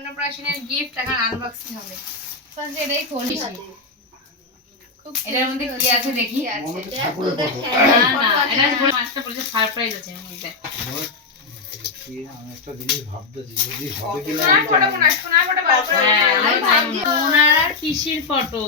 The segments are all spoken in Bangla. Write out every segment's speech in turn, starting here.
অন্নপ্রাশনের গিফট এখন আনবক্সিং হবে। ফার্স্ট এটাই খুলি। এটার মধ্যে কি আছে দেখি। না এটা পুরো একটা পুরো সারপ্রাইজ আছে এর মধ্যে। আমি একটা জিনিস ভাবতেছি যদি হবে কিনা সোনা ফটো বার করে সোনার আর কিসির ফটো।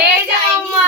এই যে মাম্মা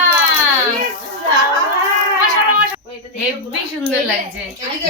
হেভি সুন্দর লাগছে।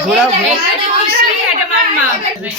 ঘোড়া এটা কিসি এটা মাম্মা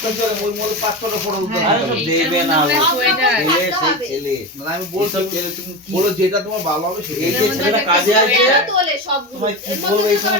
চলে ওই মোল পাঁচটা ফটো উঠবে আরে তো দেবে না ছেলে সেই ছেলে মানে আমি বলছি ছেলে তুমি বলো যেটা তোমার ভালো হবে সেটা এই যে ছেলেটা কাজে আছে তোলে সব তোমায় কি বলবো এই সময়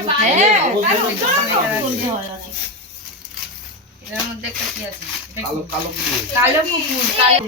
এর মধ্যে একটা কি আছে? কালো কালো কি কালো কুকুর কালো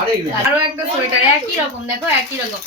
আরে আরো একটা সোয়েটার একই রকম দেখো একই রকম।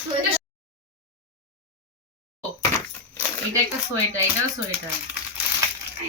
এটা একটা সোয়েটার এটাও সোয়েটার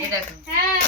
এই দেখো। হ্যাঁ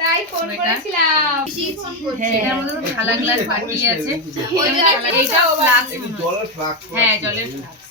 তাই ফোন করেছিলাম। এটার মধ্যে থালা গ্লাস বাকি আছে। এটাও ফ্লাক্স জলের ফ্লাক্স হ্যাঁ জলের ফ্লাক্স।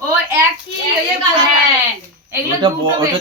ও একই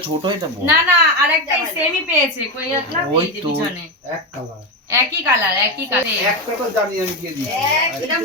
ছোট এটা না না আরেকটা সেমই পেয়েছে কই একটা ওই তো পিছনে এক কালার একই কালার একই কালার একটা তো জানি আমি কে দিই এটা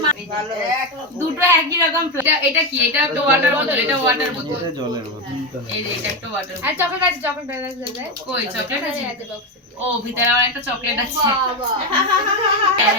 দুটো একই রকম এটা কি এটা একটা ওয়াটার বোতল এটা ওয়াটার বোতল এটা জলের বোতল এই যে এটা একটা ওয়াটার আর চকলেট আছে চকলেট আছে কই চকলেট আছে ও ভিতরে আবার একটা চকলেট আছে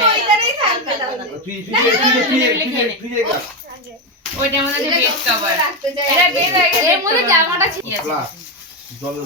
তো এটারই থাকবে তাহলে ফ্রিজে ওইটার মধ্যে বেড কভার এটা বের হয়ে গেছে এর মধ্যে জামাটা ছিল জলের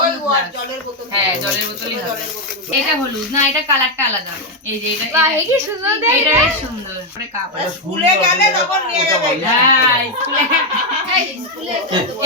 ওই জলের বোতল হ্যাঁ জলের বোতলই হবে এটা হলুদ না এটা কালারটা আলাদা এই যে এটা বাহ এই কি সুন্দর দেখতে এটা সুন্দর পরে কাপ স্কুলে গেলে তখন নিয়ে যাবে হ্যাঁ স্কুলে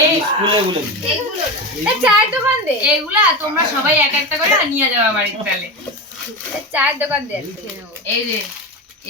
এই স্কুলে গুলো এইগুলো না এই চায়ের দোকান দে এগুলা তোমরা সবাই এক একটা করে নিয়ে যাবে বাড়িতে তাহলে এই চায়ের দোকান দে এই যে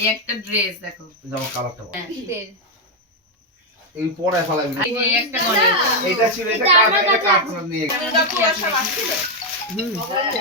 এই একটা ড্রেস দেখো জামা কালারটা তেল এই পরে ফেলাই এই যে এই একটা গণেশ এটা ছিল এটা কাট নিয়ে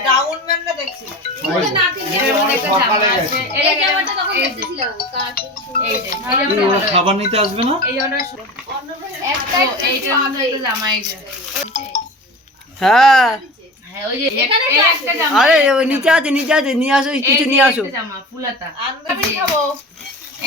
ডাউন ম্যানটা দেখছি এর মধ্যে একটা জামা আছে এই জামাটা তখন দেখতেছিলাম এই যে এই জামাটা ভালো। খাবার নিতে আসবে না এই জামাটা একটা এইটার মধ্যে একটা জামা এই যে হ্যাঁ হ্যাঁ ওই যে এই একটা জামা আরে ওই নিচে আছে নিয়ে আসো কিছু নিয়ে আসো একটা জামা ফুলাতা আমি খাবো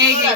এই যে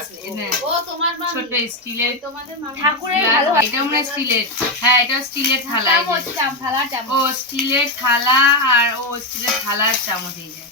ও তোমার মা ছোট স্টিলের তোমাদের মামা ঠাকুরের ভালো এটা মনে স্টিলের হ্যাঁ এটা স্টিলের থালা এই যে। থালা চামচ ও স্টিলের থালা আর ও স্টিলের থালার চামচ এই যে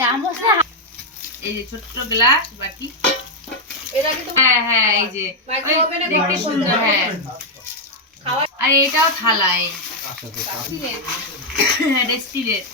চামচ এই যে ছোট্ট গ্লাস বাটি এটা কি তোমার হ্যাঁ হ্যাঁ এই যে ওই দেখতে সুন্দর হ্যাঁ আর এটাও থালা এই এটা স্টিলের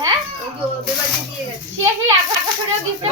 হ্যাঁ ওগো বেবাজি দিয়ে গেছে সে সেই আকাশেরও গিফট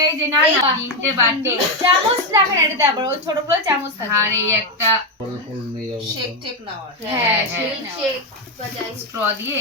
এই যে না না তিনটে বাটি চামচ লাগে না এটাতে আবার ওই ছোটগুলো চামচ থাকে আর এই একটা ফল নিয়ে যাবো শেক টেক নাও হ্যাঁ শেক শেক বাজাই স্ট্র দিয়ে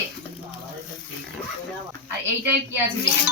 আর এইটাই কি আছে দেখি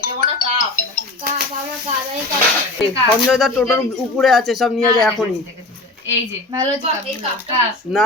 এটা মনে কাপ নাকি কাপ আমরা কাদাই কাপ সঞ্জয় দা টোটোর উপরে আছে সব নিয়ে যায় এখনই এই যে ভালো আছে কাপ না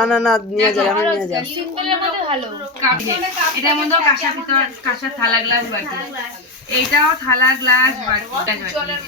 নিয়ে যায় এখন নিয়ে যায় সিম্পলের মধ্যে ভালো কাপ এটার মধ্যেও কাঁসার থালা গ্লাস বাটি এইটাও থালা গ্লাস বাটি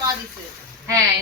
মা দিছে হ্যাঁ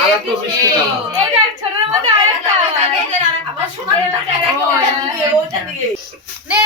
কালার তো মিষ্টি কালার এই দেখ ছোটর মধ্যে আরেকটা আবার সুগারটা দেখো ওটা দিকে নে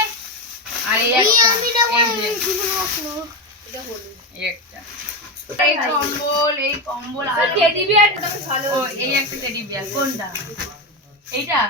আর এই একটা এই একটা এই কম্বল আর টেডি বিয়ার ভালো ও এই একটা টেডি বিয়ার কোনটা এইটা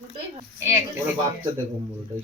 দুটোই ভালো এই একটা ওরা বাচ্চাদের কম্বলটাই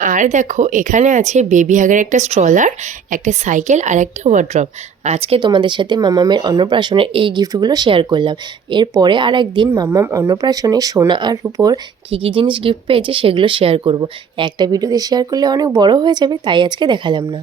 আর দেখো এখানে আছে বেবি হাগের একটা স্ট্রলার, একটা সাইকেল আর একটা ওয়ার্ড্রপ। আজকে তোমাদের সাথে মাম্মামের অন্নপ্রাশনের এই গিফটগুলো শেয়ার করলাম। এরপরে আর একদিন মাম্মাম অন্নপ্রাশনে সোনা আর রূপোর কী কী জিনিস গিফট পেয়েছে সেগুলো শেয়ার করব। একটা ভিডিওতে শেয়ার করলে অনেক বড় হয়ে যাবে, তাই আজকে দেখালাম না।